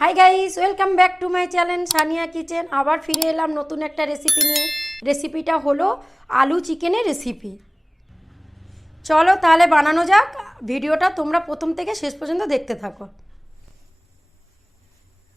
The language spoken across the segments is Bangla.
Hi guys, welcome back to my channel Sania kitchen. আবার ফিরে এলাম নতুন একটা রেসিপি নিয়ে। রেসিপিটা হলো আলু চিকেনের রেসিপি। চলো তাহলে বানানো যাক। ভিডিওটা তোমরা প্রথম থেকে শেষ পর্যন্ত দেখতে থাকো।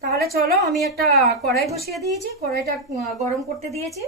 তাহলে চলো, আমি একটা কড়াই বসিয়ে দিয়েছি, কড়াইটা গরম করতে দিয়েছি।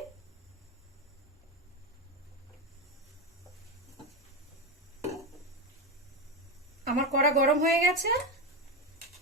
আমার কড়া গরম হয়ে গেছে,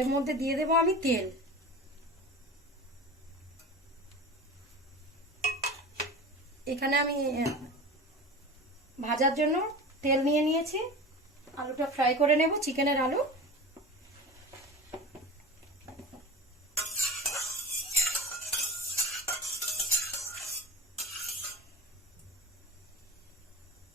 এর মধ্যে দিয়ে দেবো আমি তেল। এখানে আমি ভাজার জন্য তেল নিয়ে নিয়েছি। আলুটা ফ্রাই করে নেব, চিকেনের আলু।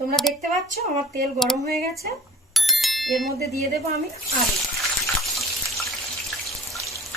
তোমরা দেখতে পাচ্ছ আমার তেল গরম হয়ে গেছে, এর মধ্যে দিয়ে দেবো আমি আলু।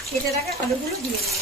কেটে রাখা আলুগুলো দিয়ে দেবো।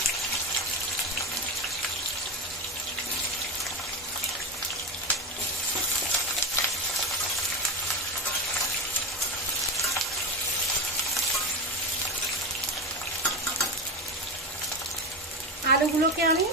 আলুগুলোকে আমি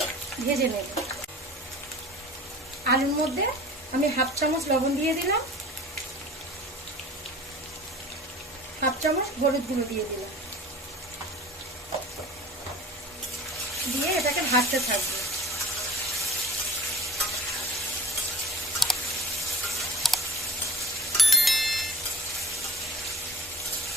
ভেজে নেব। আলুর মধ্যে আমি হাফ চামচ লবণ দিয়ে দিলাম, হাফ চামচ হলুদ গুঁড়ো দিয়ে দিলাম, দিয়ে এটাকে ভাজতে থাকবো।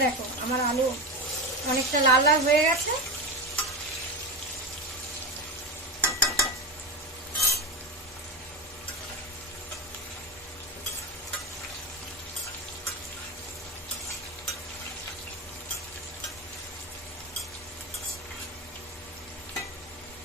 দেখো আমার আলু অনেকটা লাল লাল হয়ে গেছে।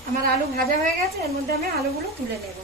আমার আলু ভাজা হয়ে গেছে, এর মধ্যে আমি আলুগুলো তুলে নেব।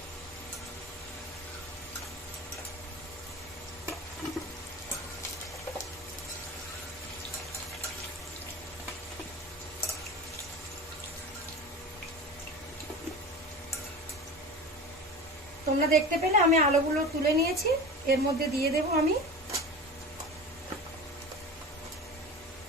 তোমরা দেখতে পেলে আমি আলুগুলো তুলে নিয়েছি। এর মধ্যে দিয়ে দেব আমি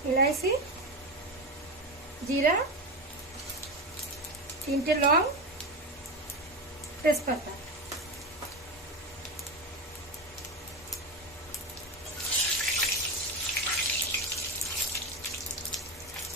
ইলাইচি, জিরা, 3টে লং, তেজপাতা।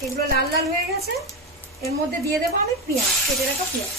এগুলো লাল লাল হয়ে গেছে, এর মধ্যে দিয়ে দেবো আমি পেঁয়াজ, কেটে রাখা পেঁয়াজ।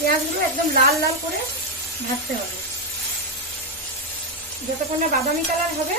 পেঁয়াজগুলো একদম লাল লাল করে ভাজতে হবে, যতক্ষণ না বাদামি কালার হবে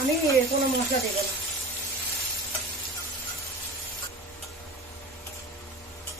আমি কোনো মশলা দেব না।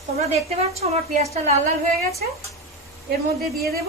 তোমরা দেখতে পাচ্ছ আমার পেঁয়াজটা লাল লাল হয়ে গেছে, এর মধ্যে দিয়ে দেব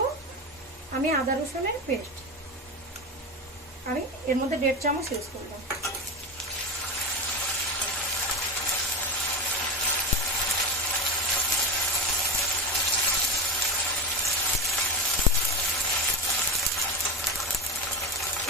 আমি আদা রসুনের পেস্ট। আমি এর মধ্যে 1.5 চামচ ইউজ করলাম।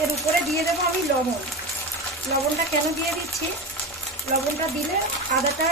এর উপরে দিয়ে দেবো আমি লবণ। লবণটা কেন দিয়ে দিচ্ছি, লবণটা দিলে আদাটা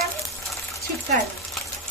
ছিটকায় না।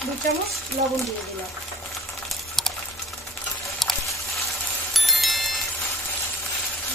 2 চামচ লবণ দিয়ে দিলাম,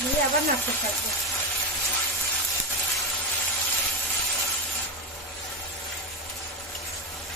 দিয়ে আবার নাড়তে থাকবো।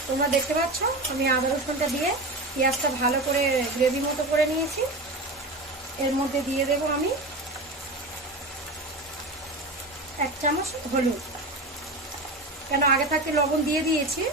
তোমরা দেখতে পাচ্ছ আমি আদা রসুনটা দিয়ে পেঁয়াজটা ভালো করে গ্রেভি মতো করে নিয়েছি। এর মধ্যে দিয়ে দেবো আমি 1 চামচ হলুদ, কেন আগে থাকতে লবণ দিয়ে দিয়েছি।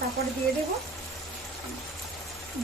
তারপরে দিয়ে দেব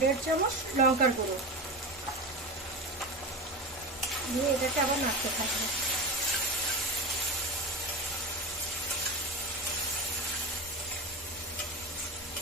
1.5 চামচ লঙ্কার গুঁড়ো, দিয়ে এটাকে আবার নাড়তে থাকবো।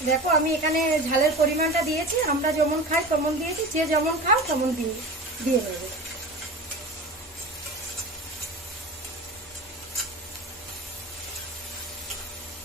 দেখো আমি এখানে ঝালের পরিমাণটা দিয়েছি, আমরা যেমন খাই তেমন দিয়েছি, যে যেমন খাও তেমন দিয়ে নেবে।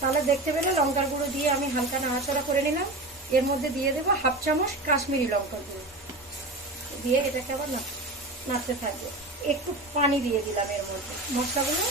তাহলে দেখতে পেলে লঙ্কার গুঁড়ো দিয়ে আমি হালকা নাড়াচাড়া করে নিলাম। এর মধ্যে দিয়ে দেবো হাফ চামচ কাশ্মীরি লঙ্কার গুঁড়ো, দিয়ে এটাকে আবার নাড়তে থাকবে। একটু পানি দিয়ে দিলাম এর মধ্যে মশলাগুলো,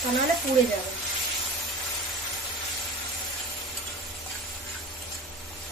তা নাহলে পুড়ে যাবে।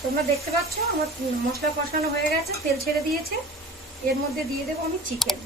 তোমরা দেখতে পাচ্ছ আমার মশলা কষানো হয়ে গেছে, তেল ছেড়ে দিয়েছে। এর মধ্যে দিয়ে দেবো আমি চিকেন।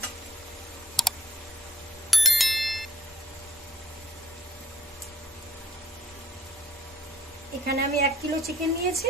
এখানে আমি 1 কিলো চিকেন নিয়েছি।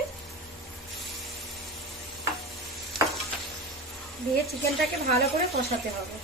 দিয়ে চিকেনটাকে ভালো করে কষাতে হবে।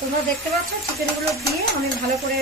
তোমরা দেখতে পাচ্ছ চিকেনগুলো দিয়ে আমি ভালো করে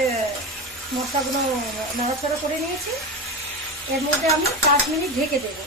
মশলাগুলো নাড়াচাড়া করে নিয়েছি। এর মধ্যে আমি 5 মিনিট ঢেকে দেব।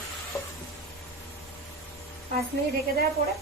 5 মিনিট ঢেকে দেওয়ার পরে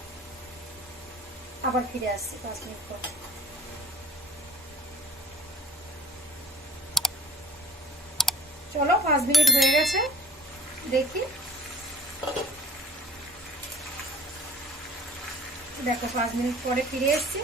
আবার ফিরে আসছি 5 মিনিট পর। চলো 5 মিনিট হয়ে গেছে, দেখি। দেখো 5 মিনিট পরে ফিরে এসছি।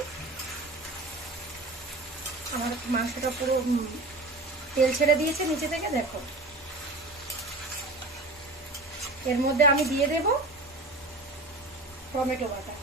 আমার মাংসটা পুরো তেল ছেড়ে দিয়েছে নিচে থেকে, দেখো। এর মধ্যে আমি দিয়ে দেব টমেটো বাটা।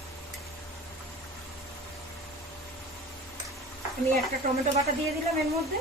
আমি একটা টমেটো বাটা দিয়ে দিলাম এর মধ্যে।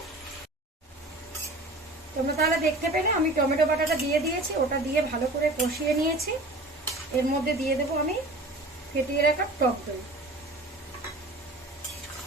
তোমরা তাহলে দেখতে পেলে আমি টমেটো বাটাটা দিয়ে দিয়েছি, ওটা দিয়ে ভালো করে কষিয়ে নিয়েছি। এর মধ্যে দিয়ে দেবো আমি ফেটিয়ে রাখা টক দই।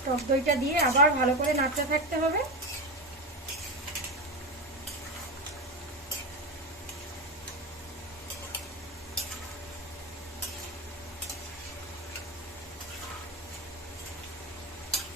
টক দইটা দিয়ে আবার ভালো করে নাড়তে থাকতে হবে।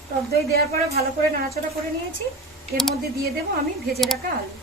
টক দই দেওয়ার পরে ভালো করে নাড়াচাড়া করে নিয়েছি। এর মধ্যে দিয়ে দেব আমি ভেজে রাখা আলু।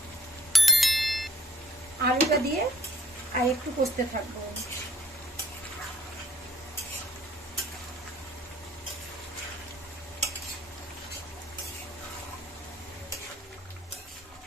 আলুটা দিয়ে আর একটু কষতে থাকবো।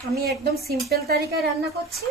আমি একদম সিম্পল তরিকায় রান্না করছি,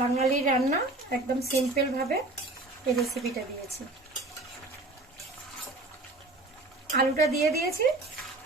বাঙালি রান্না, একদম সিম্পল ভাবে এই রেসিপিটা দিয়েছি। আলুটা দিয়ে দিয়েছি।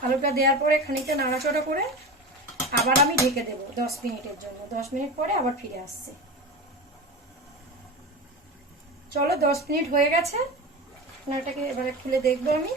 আলুটা দেওয়ার পরে খানিকটা নাড়াচাড়া করে আবার আমি ঢেকে দেব 10 মিনিটের জন্য। 10 মিনিট পরে আবার ফিরে আসছি। চলো 10 মিনিট হয়ে গেছে, এটাকে এবারে খুলে দেখবো আমি।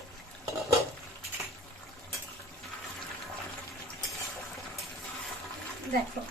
দেখো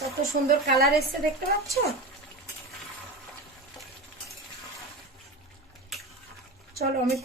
কত সুন্দর কালার এসছে, দেখতে পাচ্ছ? চলো আমি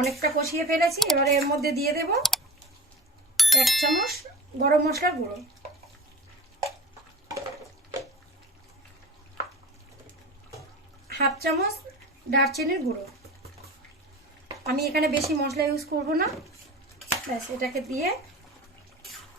অনেকটা কষিয়ে ফেলেছি। এবারে এর মধ্যে দিয়ে দেব 1 চামচ গরম মশলার গুঁড়ো, 1/2 চামচ দারচিনির গুঁড়ো। আমি এখানে বেশি মশলা ইউজ করব না। ব্যাস, এটাকে দিয়ে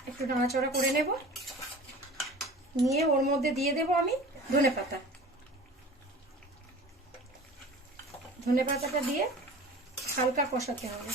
একটু নাড়াচাড়া করে নেব। নিয়ে ওর মধ্যে দিয়ে দেব আমি ধনেপাতা। ধনেপাতাটা দিয়ে হালকা কষাতে হবে।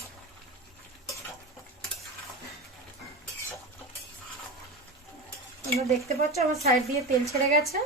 তোমরা দেখতে পাচ্ছ আমার সাইড দিয়ে তেল ছেড়ে গেছে,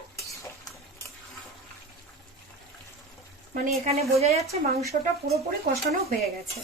মানে এখানে বোঝা যাচ্ছে মাংসটা পুরোপুরি কষানো হয়ে গেছে।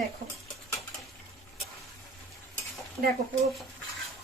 দেখো দেখো পুরো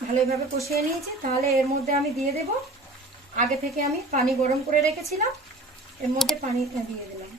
ভালোভাবে কষিয়ে নিয়েছি। তাহলে এর মধ্যে আমি দিয়ে দেব আগে থেকে আমি পানি গরম করে রেখেছিলাম, এর মধ্যে পানি দিয়ে দিলাম।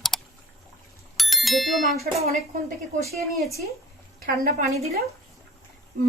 যদিও মাংসটা অনেকক্ষণ থেকে কষিয়ে নিয়েছি, ঠান্ডা পানি দিলে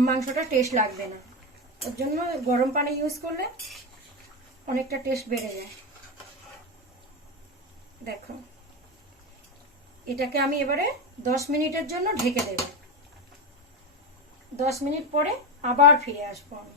মাংসটা টেস্ট লাগবে না। ওর জন্য গরম পানি ইউজ করলে অনেকটা টেস্ট বেড়ে যায়। দেখো এটাকে আমি এবারে 10 মিনিটের জন্য ঢেকে দেব। 10 মিনিট পরে আবার ফিরে আসবো আমি।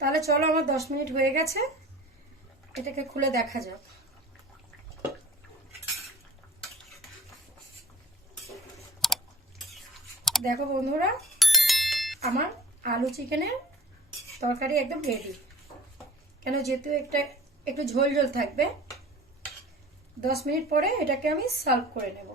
তাহলে চলো আমার 10 মিনিট হয়ে গেছে, এটাকে খুলে দেখা যাক। দেখো বন্ধুরা, আমার আলু চিকেনের তরকারি একদম রেডি। কেন যেহেতু একটু ঝোল ঝোল থাকবে, 10 মিনিট পরে এটাকে আমি সার্ভ করে নেব।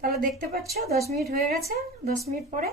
তাহলে দেখতে পাচ্ছ 10 মিনিট হয়ে গেছে। 10 মিনিট পরে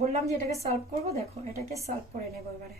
বললাম যে এটাকে সার্ভ করব, দেখো এটাকে সার্ভ করে নেব এবারে।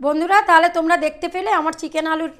বন্ধুরা তাহলে তোমরা দেখতে পেলে আমার চিকেন আলুর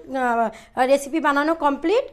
রেসিপি বানানো কমপ্লিট।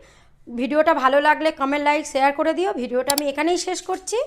ভিডিওটা ভালো লাগলে কমেন্ট, লাইক, শেয়ার করে দিও। ভিডিওটা আমি এখানেই শেষ করছি।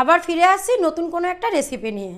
আবার ফিরে আসছি নতুন কোনো একটা রেসিপি নিয়ে।